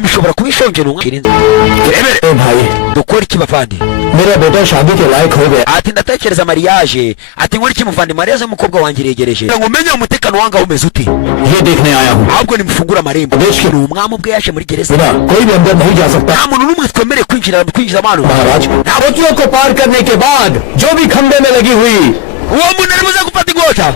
inyama ishobora kuba ishonje n'umwirinzi भाई dukora iki bavandi मेरा बेटा शादी के लायक हो गया ati ndatekereza mariage ati nkora iki muvandi mariage umukobwa wanjye yegereje ngo umenye umutekano wanga umeze uti ये देखने आया हूँ ahubwo nimufungura amarembo ni umwami ubwe yaje muri gereza कोई भी अंदर नहीं जा सकता nta muntu n'umwe twemereye kwinjira abantu महाराज बच्चों को पार करने के बाद जो भी खंबे में लगी हुई uwo muntu ari buze gufata igota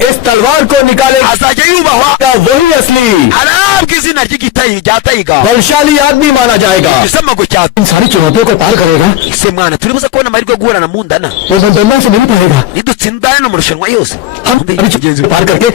इस तलवार को निकाले azajya yubahwa वही असली arabwa izina ry'igitayi rya tayiga बलशाली आदमी माना जाएगा igisamago cya इन सारी चुनौतियों को पार करेगा ese mwana turi buze kubona amahirwe yo guhura na mundana वो बंदना से नहीं पाएगा nidutsindane no marushanwa yose हम अभी चुकेंगे पार करके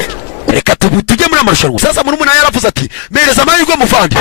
reka tujye muri amarushanwa sasa murumuna yaravuze ati mereza amahirwe muvandi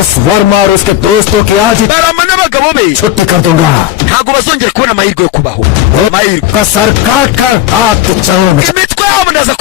उस वर्मा और उसके दोस्तों की आज barama n'abagabo be छुट्टी कर दूंगा ntabwo bazongera kubona amahirwe yo kubaho amahirwe का सर काट कर आपके चरणों में imitwe yabo ndaza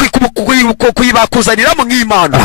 kuyibakuzaniramo nk'imana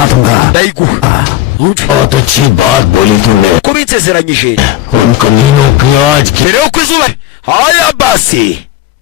ndayiguha बहुत अच्छी बात बोली तुमने ko binsezeranyije उन कमीनों की आज mbere yo ku izuba haya basi